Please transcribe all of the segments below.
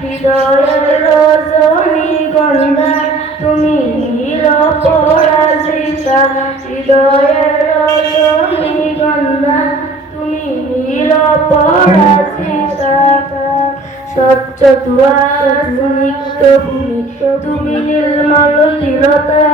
হৃদয়ের রজনীগন্ধা তুমি নিরপরাজিতা, হৃদয়ের রজনীগন্ধা তুমি নিরপরাজিতা। স্বচ্ছ ধোঁয়ার স্নিগ্ধ ভূমি তুমি নির্মলতা,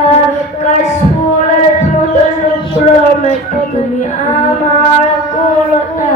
কাশফুলের মতো শুভ্র মেঘ তুমি আমার কুলতা।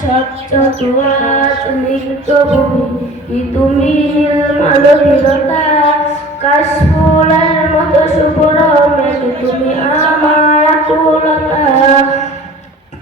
স্বচ্ছ ধোঁয়ার স্নিগ্ধ ভূমি তুমি নির্মলতা, কাশফুলের মতো শুভ্র মেঘ তুমি আমার কুলতা।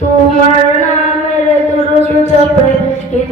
তোমার নামের দুরুদ জপে,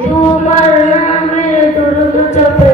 তোমার নামের দুরুদ জপে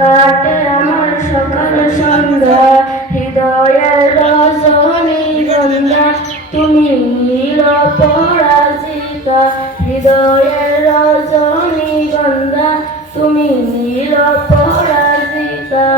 কাটে আমার সকাল সন্ধ্যা। হৃদয়ের রজনীগন্ধা তুমি নিরপরাজিতা, হৃদয়ের রজনীগন্ধা তুমি নিরপরাজিতা।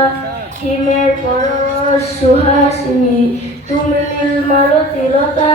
হিমের পরশ সুহাসিনী তুমি নির্মলতা,